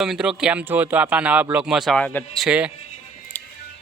तो मित्रों केम छो तो आपણા नवा ब्लॉग में स्वागत है।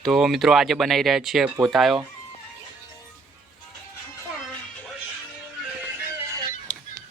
तो मित्रों आज बनाई रहा छे पोतायो।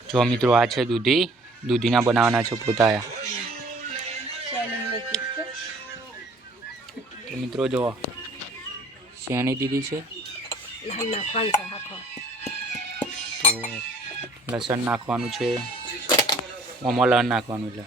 जो मित्रों आ छे दूधीना बनावाना छे पोताया। तो मित्रों जो शेणी दीदी छे तो लसण नाखवानुं छे, ओमां लहण नाखवानुं छे।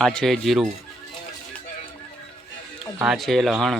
आ छे जीरु, आ छे लहण,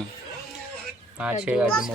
आ छे अजमो।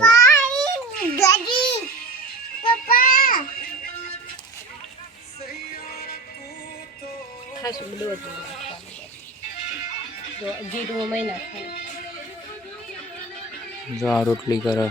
जो आ रोटली करे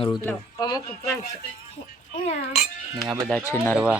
रुद्र ने आ बधा छे नरवा।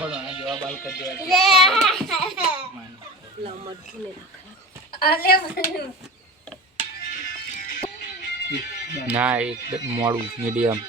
ना एक मोड़ू मीडियम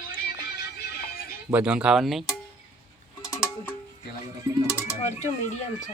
बधन खावन नहीं और जो मीडियम छे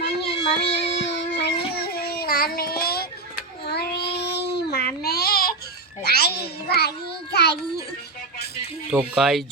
mummy mummy mummy mummy mummy mummy. तो गाइज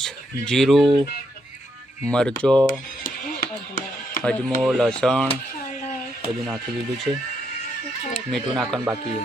जीरु मरचो अजमो लसण बधु नाखी दीधुं छे। मीठू नाखवानुं बाकी है।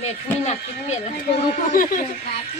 मीठू नाखी पेला थोडું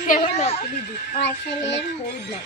पेला नाखी दीधुं पाछले थोडું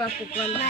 आ कूटવાનું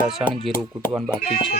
लसण जीरु कूटવાનું बाकी छे।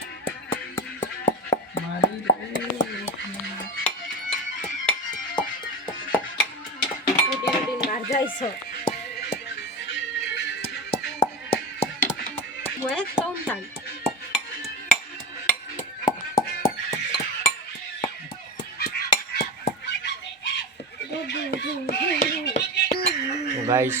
गाइस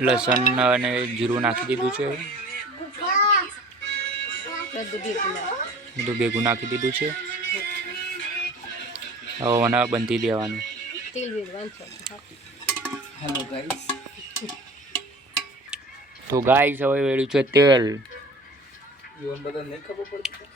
लसण ने जीरु नाखी दीधुं छे। બધું ભેગું નાખી દીધું છે। હવે મને બંધી દેવાનું તેલ વેરવાનું છે। Hello guys. તો ગાઈસ હવે વેળ્યું છે તેલ। ઈવન બધા નહીં ખબર પડતી।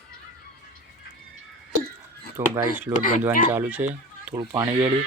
તો ગાઈસ લોટ બાંધવાનું ચાલુ છે। થોડું પાણી વેળ્યું।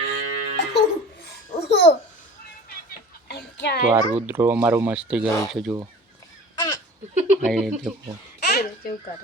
તો આ રુદ્રો અમારો મસ્તી કરે છે જો। એ દેખો કેવું કરે છે।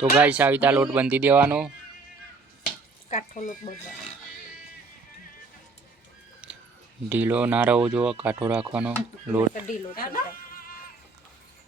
तो गाइस આવી રીતે લોટ બાંધી દેવાનો। કાઠો લોટ બાંધવાનો ઢીલો ના રહેવો જોઈએ, કાઠો રાખવાનો લોટ। ઢીલો થઈ જાય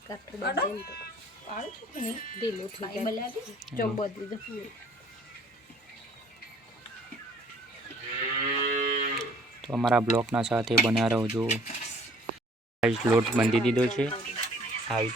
કાઠો બાંધીને તો આળું છે કે નહીં ઢીલો થઈ જાય બલાડી ચમ બધી જશે। તો અમારા બ્લોગના સાથે બન્યા રહેજો। ગાઈસ લોટ બાંધી દીધો છે। આવી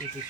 રીતે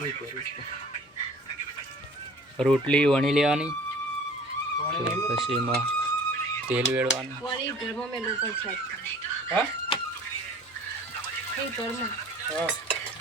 रोटली वणी लेवानी पछी एमां तेल वेळवानुं। वणी घरमां मेलવું પડશે। હા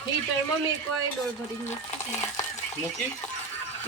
હીટરમાં મેં કોઈ ડોળ ભરી મૂકી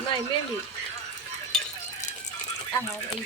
નહીં મેલી આ હા એ જ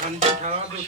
ठंडी खावा दो।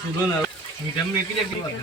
सुबह ना मीडियम में किले की बात है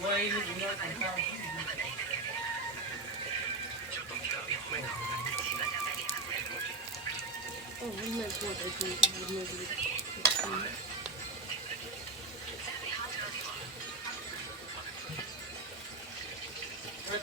वो आई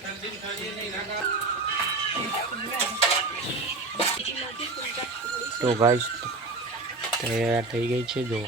ठंडी खाली नहीं रखा। તો ગાઈસ તૈયાર થઈ ગઈ છે જો.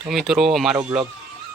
તો મિત્રો અમારો બ્લોગ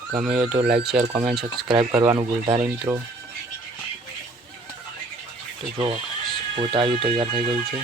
ગમે હોય તો લાઈક શેર કોમેન્ટ સબસ્ક્રાઈબ કરવાનું ભૂલતા નહીં મિત્રો. તો જો પોતાયું તૈયાર થઈ ગયું છે.